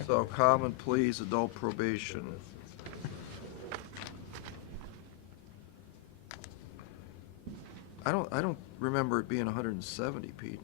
so common pleas, adult probation. I don't remember it being 170, Pete.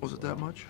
Was it that much?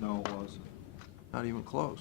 No, it wasn't. Not even close.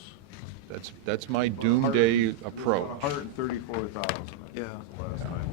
That's my doomsday approach. 134,000. Yeah. Last time.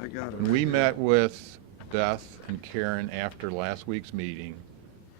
I got it. When we met with Beth and Karen after last week's meeting,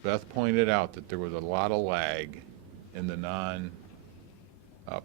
Beth pointed out that there was a lot of lag in the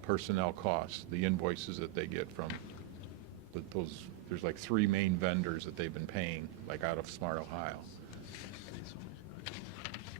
personnel costs, the invoices that they get from those, there's like 3 main vendors that they've been paying, like out of Smart Ohio.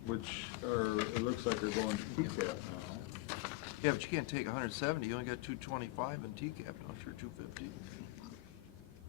Which are, it looks like they're going to PCAP now. Yeah, but you can't take 170, you only got 225 in TCAP, not sure 250.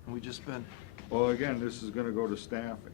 And we just spent, Well, again, this is gonna go to staffing.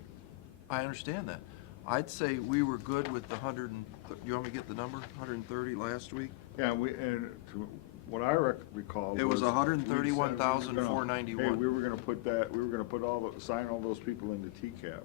I understand that. I'd say we were good with the 100 and, you want me to get the number, 130 last week? Yeah, what I recall. It was we said we were gonna- 131,491. Hey, we were gonna put sign all those people into TCAP.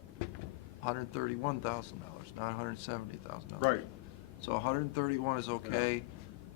$131,000, not $170,000. Right. So 131 is okay.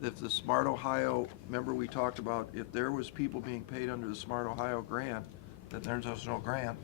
If the Smart Ohio, remember we talked about, if there was people being paid under the Smart Ohio grant, then there's no grant,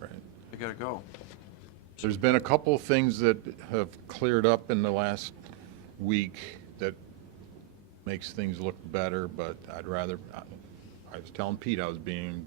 Right. they gotta go. There's been a couple of things that have cleared up in the last week that makes things look better, but I was telling Pete I was being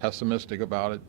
pessimistic about it.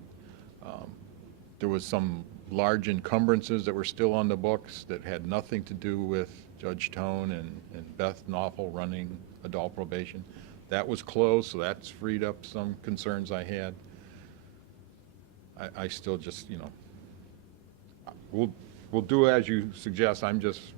There was some large encumbrances that were still on the books that had nothing to do with Judge Tone and Beth Knopfel running adult probation. That was closed, so that's freed up some concerns I had. I still just, we'll do as you suggest. I'm just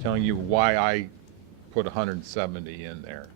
telling you why I put 170 in there.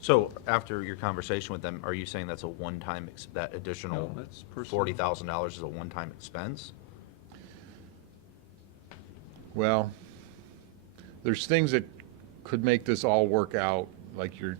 So after your conversation with them, are you saying that's a one-time, that additional No, that's personal. $40,000 is a one-time expense? Well, there's things that could make this all work out, like you're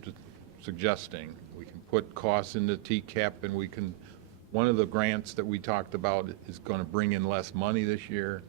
suggesting. We can put costs into TCAP, and one of the grants that we talked about is going to bring in less money this year.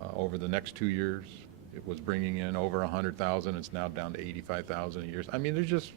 Over the next 2 years, it was bringing in over 100,000. It's now down to 85,000 a year. I mean, there's just,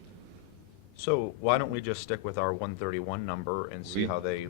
So why don't we just stick with our 131 number and see how they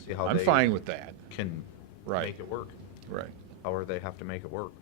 see how I'm they fine with that. can Right. make it work? Right. However they have to make it work.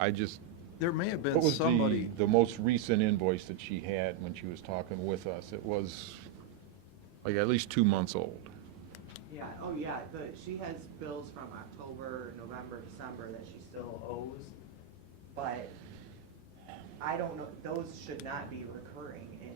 I just, There may have what been was somebody, the most recent invoice that she had when she was talking with us? It was like at least 2 months old. Yeah, oh yeah, she has bills from October, November, December that she still owes, but I don't know, those should not be recurring in 18,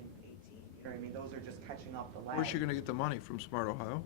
you know what I mean? Those are just catching up the lag. where's she gonna get the money from Smart Ohio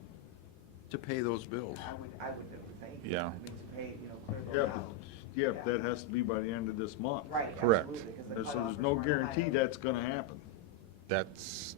to pay those bills? I would think. Yeah. I mean, to pay, clear Yeah, those but, out. yeah, but that has to be by the end of this month. Right, Correct. absolutely, 'cause the And so cutoff there's for no Smart guarantee Ohio- that's gonna happen. That's,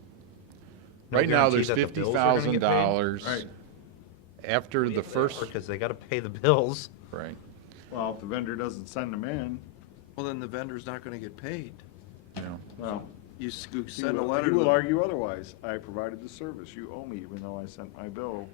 No right now, guarantee there's that the bills are gonna get paid? $50,000. Right. After the first, Because they gotta pay the bills. right. Well, if the vendor doesn't send them in, Well, then the vendor's not gonna get paid. well, You he send a will letter he to will the, argue otherwise. I provided the service. You owe me even though I sent my bill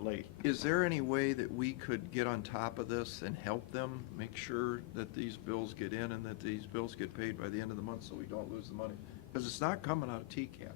late. is there any way that we could get on top of this and help them make sure that these bills get in and that these bills get paid by the end of the month so we don't lose the money? Because it's not coming out of TCAP.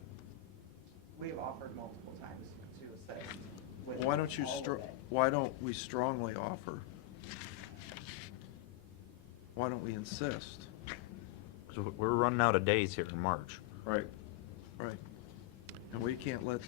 We've offered multiple times to assist. with Why don't you, all of it. why don't we strongly offer? Why don't we insist? 'Cause we're running out of days here in March. Right. Right. And we can't let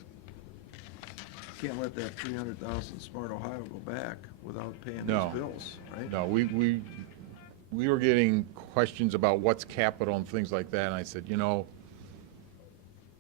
that 300,000 Smart Ohio go back without paying No. these bills, right? No, we were getting questions about what's capital and things like that, and I said, you know,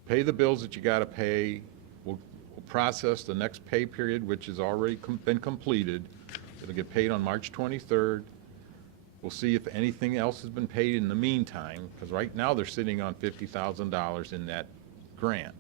pay the bills that you gotta pay. We'll process the next pay period, which has already been completed. It'll get paid on March 23rd. We'll see if anything else has been paid in the meantime, because right now they're sitting on $50,000 in that grant.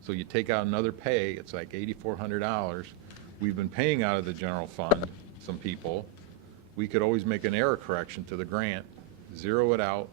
So you take out another pay, it's like $8,400. We've been paying out of the general fund, some people. We could always make an error correction to the grant, zero it out.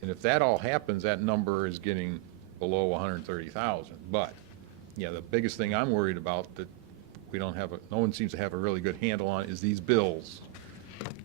And if that all happens, that number is getting below 130,000. But, yeah, the biggest thing I'm worried about that we don't have, no one seems to have a really good handle on is these bills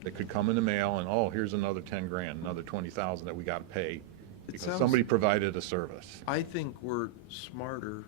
that could come in the mail and, oh, here's another 10 grand, another 20,000 that we got to pay because sounds- somebody provided a service. I think we're smarter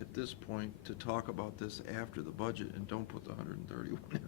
at this point to talk about this after the budget and don't put the 131 in.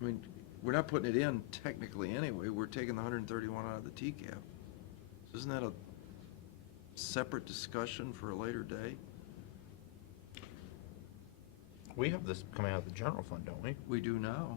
I mean, we're not putting it in technically anyway, we're taking the 131 out of the TCAP. Isn't that a separate discussion for a later day? We have this coming out of the general fund, don't we? We do now.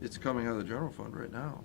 It's coming out of the general fund right now.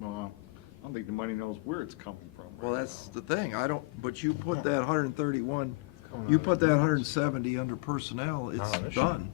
Well, I don't think the money knows where it's coming from. Well, right that's now. the thing, I don't, but you put that 131, coming you out of put that the- 170 under personnel, it's Oh, this done.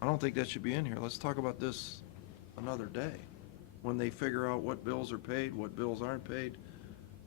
I don't think that should be in here, let's talk about this another day. When they figure out what bills are paid, what bills aren't paid,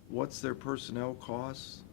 what's their personnel costs,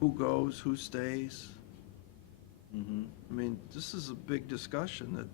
who goes, who stays. Mhm. I mean, this is a big discussion that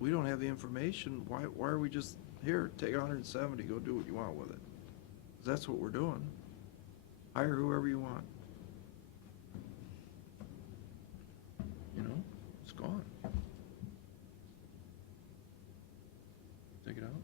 we don't have the information. Why are we just, here, take 170, go do what you want with it? 'Cause that's what we're doing. Hire whoever you want. You know, it's gone. Take it out.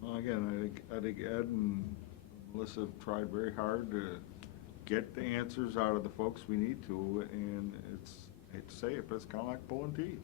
Well, again, I think Ed and Melissa have tried very hard to get the answers out of the folks we need to, and it's, I hate to say it, but it's kind of like pulling teeth.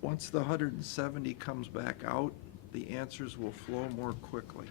Once the 170 comes back out, the answers will flow more quickly.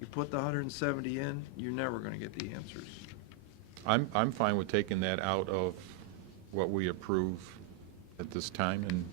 You put the 170 in, you're never gonna get the answers. I'm fine with taking that out of what we approve at this time, and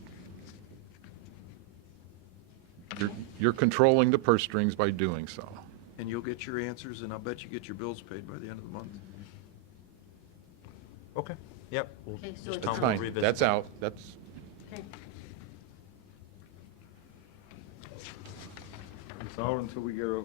you're controlling the purse strings by doing so. And you'll get your answers, and I'll bet you get your bills paid by the end of the month. Okay, yep. We'll Okay, so just it's tell That's them we'll fine, revisit that's that. out, that's, Okay, It's out until we get a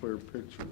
clear picture.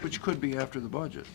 Which could be after the budget.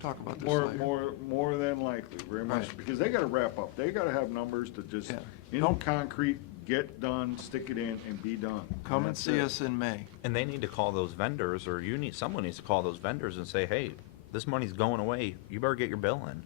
Talk about this later. More than likely, very much, Right. because they gotta wrap up. They gotta have numbers to just, Yeah. in Don't- concrete, get done, stick it in, and be done. Come and that's see it. us in May. And they need to call those vendors, or someone needs to call those vendors and say, hey, this money's going away, you better get your bill in.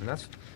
And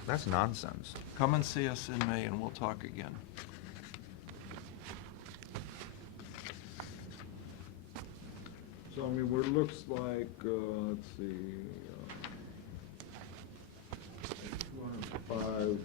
that's nonsense. Come and see us in May, and we'll talk again. So, I mean, where it looks like, let's see, 205,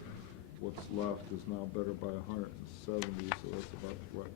what's left is now better by 170, so that's about, what,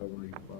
275?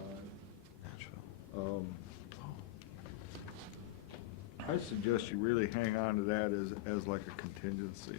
I suggest you really hang on to that as like a contingency.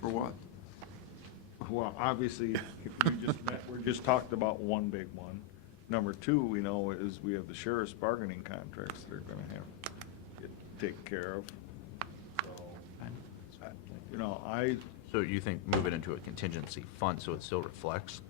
For what? Well, obviously, we just talked about one big one. Number two, we know is we have the sheriff's bargaining contracts that are gonna have to get taken care of. So, you know, So you think move it into a contingency fund so it still reflects?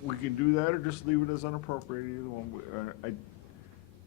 we can do that or just leave it as unappropriated, either one.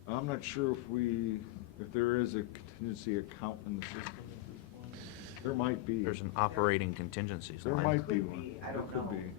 I'm not sure if there is a contingency account in the system at this point. There might be. There's an operating contingencies There line. might be Could one. be, I There don't could know. be.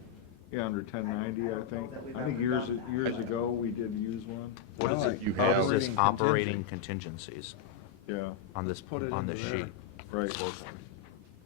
Yeah, under 1090, I don't know think. that we've I think ever years done that. years ago, we did use one. What is it? You What is have- this operating contingencies Yeah, on this, Put it on this into there. sheet? right.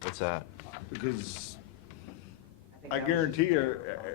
What's that? Because think I that was guarantee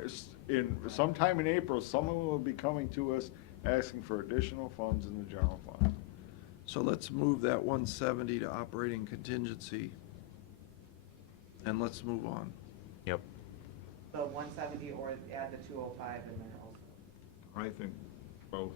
just- you, sometime in April, someone will be coming to us asking for additional funds in the general fund. So let's move that 170 to operating contingency, and let's move on. Yep. The 170 or add the 205 in there also. I think both,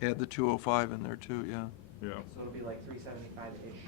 Add the 205 in there too, yeah. yeah. So it'll be like 375-ish.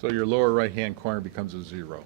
So your lower right-hand corner becomes a 0,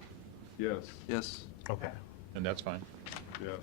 Yes, Yes. Okay. and that's fine. yes,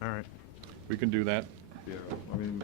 All right. We can do that. yeah. I mean,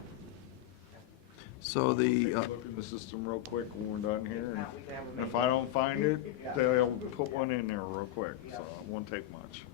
So the, take a look in the system real quick when we're done here. If and not, we can have them If make- I don't find it, they'll put one in there real quick, so it won't take much.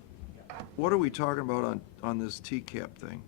what are we talking about on this TCAP thing?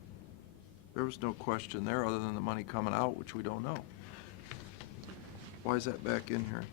There was no question there, other than the money coming out, which we don't know. Why is that back in here?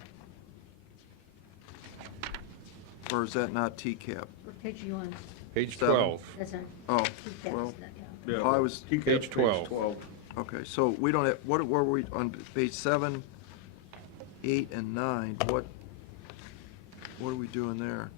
Or is that not TCAP? What page are you on? Page Seven. 12. That's not. Oh, that's well, not- yeah. Yeah, Oh, I was- TCAP's Page 12. okay, so we don't have, what were we, on page 7, 8, and 9, what are we doing there?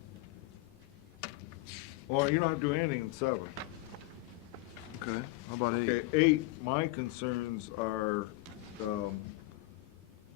Well, you don't have to do anything in 7. Okay, how about 8? Okay, 8, my concerns are,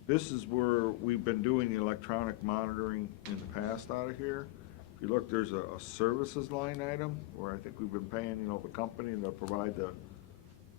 this is where we've been doing the electronic monitoring in the past out of here. If you look, there's a services line item where I think we've been paying, the company to provide the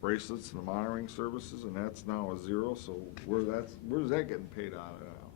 bracelets and the monitoring services, and that's now a 0, so where's that getting paid out of now?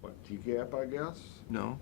What, TCAP, I guess? No?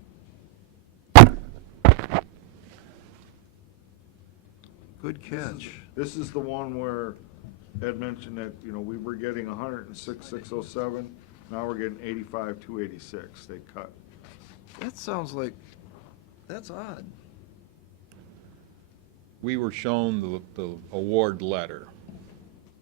Good catch. This is the one where Ed mentioned that, we were getting 106,607, now we're getting 85,286, they cut. That sounds like, that's odd. We were shown the award letter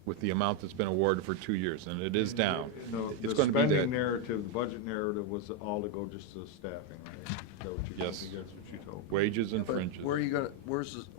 with the amount that's been awarded for 2 years, and it is down. It's The going to be spending that. narrative, the budget narrative was all to go just to staffing, right? Is that what you, Yes. that's what you told me? Wages and But fringes. where are you gonna,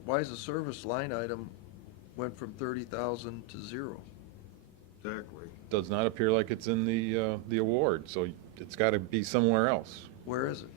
why is the service line item went from 30,000 to 0? Exactly. Does not appear like it's in the award, so it's got to be somewhere else. Where is it?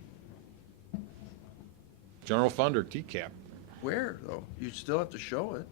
General fund or TCAP. Where, though? You still have to show it.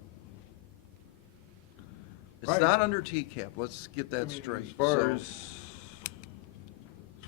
It's Right. not under TCAP, let's get that straight. So- As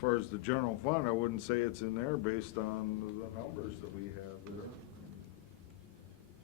far as the general fund, I wouldn't say it's in there based on the numbers that we have there.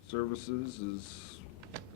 Services is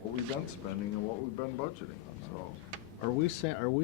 what we've been spending and what we've been budgeting, so. Are we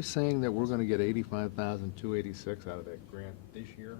saying that we're gonna get 85,286 out of that grant this year?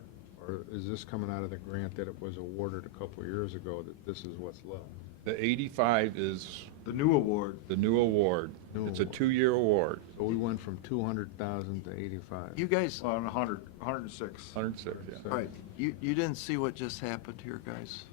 Or is this coming out of the grant that it was awarded a couple of years ago, that this is what's left? The 85 is The new award, the new award. New It's a award. 2-year award, So we went from 200,000 to 85. You guys, on 106. 106, yeah. all right, you didn't see what just happened here, guys.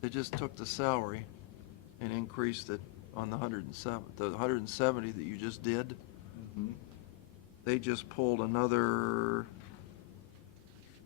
They just took the salary and increased it on the 170 that you just did. Mhm. They just pulled another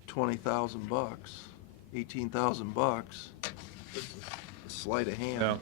20,000 bucks, 18,000 bucks. Sleight of Yeah. hand.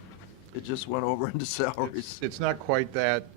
It just went over into salaries. It's not quite that.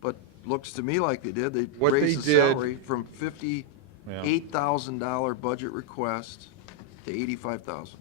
But looks to me like they did. They What they raised the did- salary from $58,000 budget request to 85,000.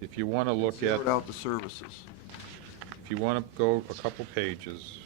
If you want to look at, Zeroed out the services. if you want to go a couple pages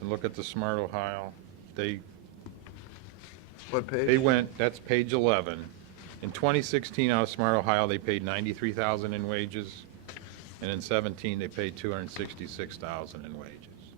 and look at the Smart Ohio, they What page? that's page 11. In 2016, out of Smart Ohio, they paid 93,000 in wages, and in 17, they paid 266,000 in wages.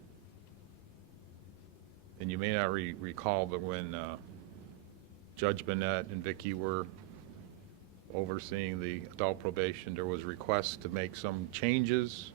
And you may not recall, but when Judge Bennett and Vicki were overseeing the adult probation, there was requests to make some changes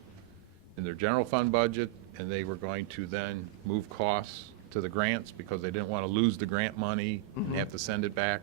in their general fund budget, and they were going to then move costs to the grants because they didn't want to lose the grant money and have to send it back.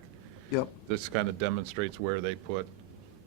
Yep. This kind of demonstrates where they put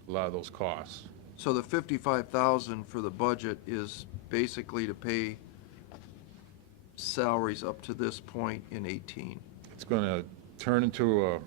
a lot of those costs. So the 55,000 for the budget is basically to pay salaries up to this point in 18. It's going to turn into a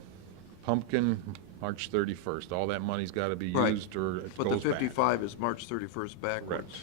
pumpkin March 31st. All that money's got to be Right. used or it But the goes back. 55 is March 31st backwards.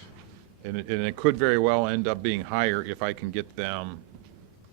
Correct. And it could very well end up being higher if I can get them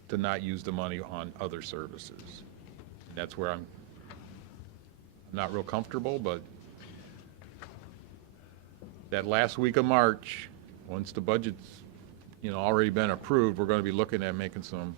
to not use the money on other services. That's where I'm not real comfortable, but that last week of March, once the budget's, already been approved, we're gonna be looking at making some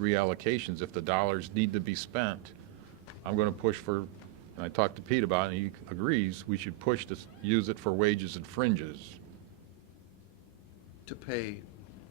reallocations. If the dollars need to be spent, I'm gonna push for, and I talked to Pete about it, and he agrees, we should push to use it for wages and fringes, To pay,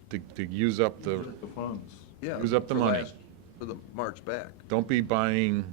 to use up the, The funds. yeah. Use up the for money. For the March back. don't be buying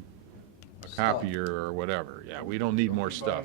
a Stuff. copier or whatever. Yeah, we don't need more stuff.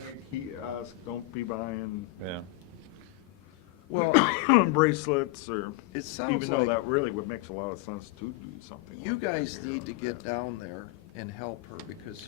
Don't be buying Yeah. Well, bracelets or, it sounds even though like that really would makes a lot of sense to do something. you like that guys here need to on get that. down there and help her because,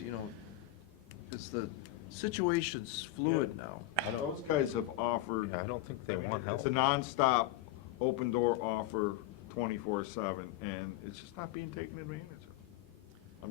because the situation's fluid now. Those guys have offered. Yeah, I don't think they want help. It's a nonstop, open door offer, 24/7, and it's just not being taken advantage of.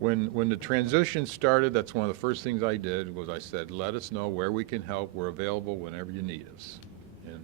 When the transition started, that's one of the first things I did, was I said, let us know where we can help. We're available whenever you need us. And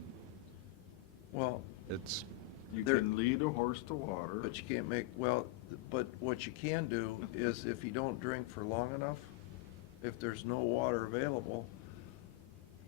Well, it's, You There- can lead a horse to water. but you can't make, but what you can do is if you don't drink for long enough, if there's no water available,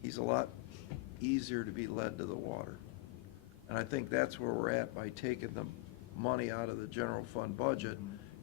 he's a lot easier to be led to the water. And I think that's where we're at by taking the money out of the general fund budget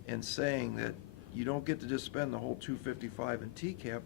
and saying that you don't get to just spend the whole 255 in TCAP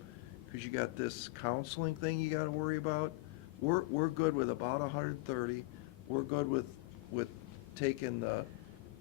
because you got this counseling thing you gotta worry about. We're good with about 130. We're good with taking the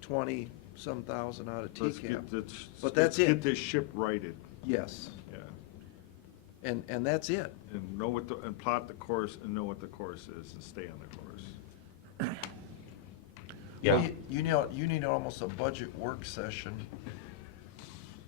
20-some thousand out of Let's TCAP. get this, But let's that's it. get this ship righted, Yes, yeah. and that's it. And know what and plot the course and know what the course is and stay on the course. Yeah. You need almost a budget work session,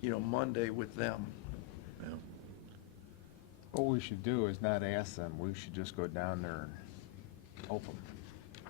Monday with them. Yeah. What we should do is not ask them, we should just go down there and help them.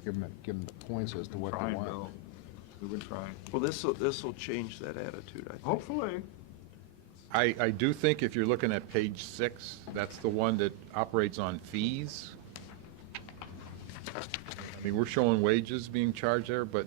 Give them the points as to what they Trying, want. Bill. We've been trying. Well, this'll change that attitude, I think. Hopefully. I do think if you're looking at page 6, that's the one that operates on fees. I mean, we're showing wages being charged there, but,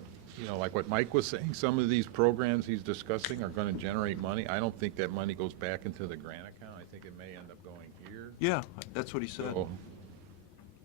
like what Mike was saying, some of these programs he's discussing are gonna generate money. I don't think that money goes back into the grant account. I think it may end up going here. Yeah, that's what he said. So,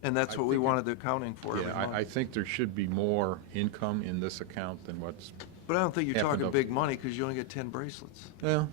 And that's I what we think it- wanted the accounting for every yeah, I month. think there should be more income in this account than what's, But I don't think you're happened talking up- big money, because you only get 10 bracelets. well,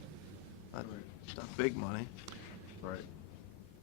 Not big money. Right.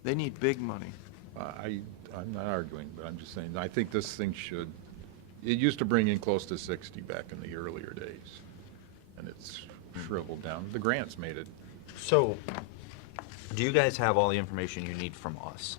They need big money. I'm not arguing, but I'm just saying, I think this thing should, it used to bring in close to 60 back in the earlier days, and it's shriveled down. The grants made it. So, do you guys have all the information you need from us?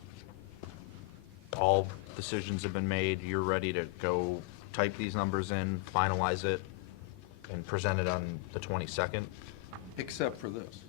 All decisions have been made, you're ready to go type these numbers in, finalize it, and present it on the 22nd? Except for this.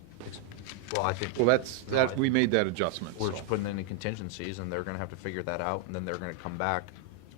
Well, I think. Well, we made that adjustment, We're so. just putting in the contingencies, and they're gonna have to figure that out, and then they're gonna come back,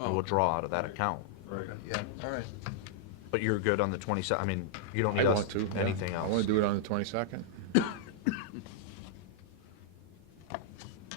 and Oh. we'll draw out of that account. Right. Yeah, all right. But you're good on the 22nd, I mean, you don't I need us, want to. yeah. anything else. I want to do it on the 22nd.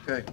Okay.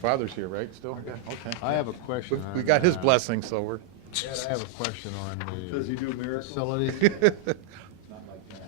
Father's here, right, still? Okay. Okay. I have a question We on, got his blessing, so we're, Ed, I have a question on Does he the do miracles? facilities.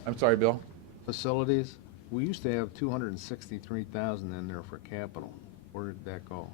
I'm sorry, Bill? Facilities, we used to have 263,000 in there for capital. Where did that go?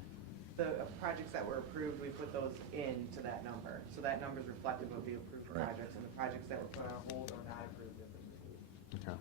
The projects that were approved, we put those into that number. So that number is reflective of the approved Right. projects, and the projects that were put on hold or not approved have been approved. Okay.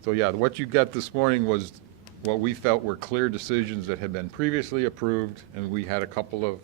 So, yeah, what you got this morning was what we felt were clear decisions that had been previously approved, and we had a couple of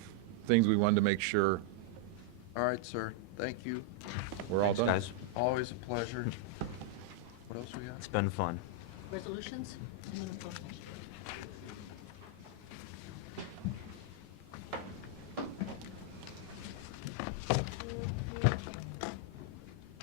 things we wanted to make sure All right, sir. Thank you. we're all Thanks, done. guys. Always a pleasure. What else we got? It's been fun. Resolutions? I'm gonna vote.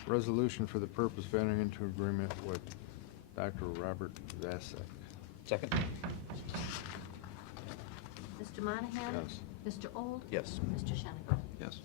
Resolution for the purpose of entering into agreement with Dr. Robert Zasek. Second? Mr. Monahan? Yes. Mr. Old? Yes. Mr. Shenneck? Yes.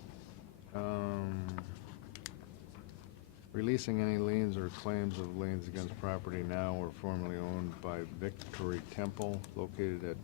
Releasing any liens or claims of liens against property now or formerly owned by Victory Temple located at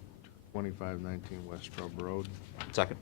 2519 West Trub Road. Second?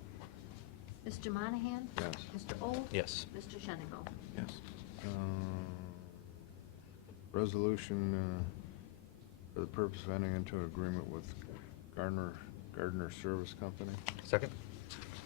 Mr. Monahan? Yes. Mr. Old? Yes. Mr. Shenneck? Yes. Resolution for the purpose of entering into agreement with Gardner Gardner Service Company. Second?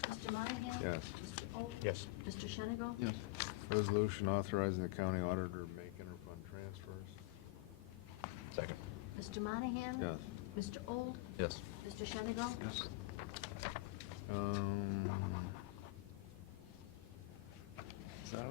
Mr. Monahan? Yes. Mr. Old? Yes. Mr. Shenigo? Yes. Resolution authorizing the county auditor to make interfund transfers. Second? Mr. Monahan? Yes. Mr. Old? Yes. Mr. Shenigo? Yes.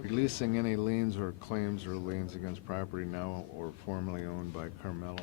Releasing any liens or claims or liens against property now or formerly owned by Carmelo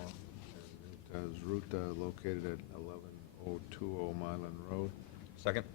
as Ruta located at 11020 Mylan Road. Second?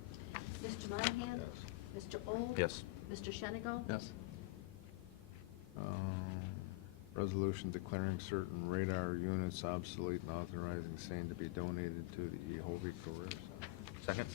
Mr. Monahan? Yes. Mr. Old? Yes. Mr. Shenigo? Yes. Resolution declaring certain radar units obsolete and authorizing same to be donated to the Ehovie Career Center. Second?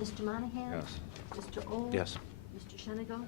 Mr. Monahan? Yes. Mr. Old? Yes. Mr. Shenigo?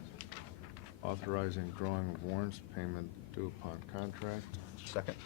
Authorizing drawing of warrants payment due upon contract. Second?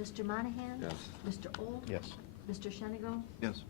Mr. Monahan? Yes. Mr. Old? Yes. Mr. Shenigo? Yes.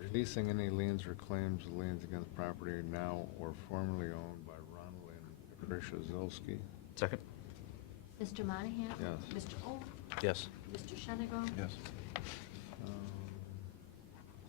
Releasing any liens or claims of liens against property now or formerly owned by Ronald and Patricia Zilski. Second? Mr. Monahan? Yes. Mr. Old? Yes. Mr. Shenigo? Yes.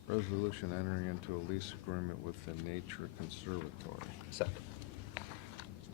Resolution entering into a lease agreement with the Nature Conservatory. Second?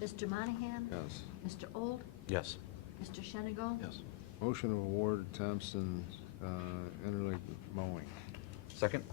Mr. Monahan? Yes. Mr. Old? Yes. Mr. Shenigo? Yes. Motion to award Thompson Interlake Mowing. Second?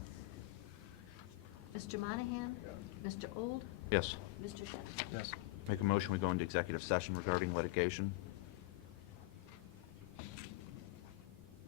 Mr. Monahan? Mr. Old? Yes. Mr. Shenigo? Yes. Make a motion, we go into executive session regarding litigation.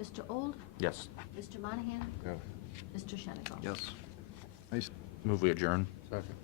Mr. Old? Yes. Mr. Monahan? Yes. Mr. Shenigo? Yes. Move we adjourn. Second.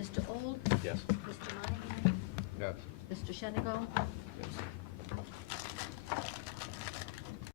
Mr. Old? Yes. Mr. Monahan? Yes. Mr. Shenigo? Yes.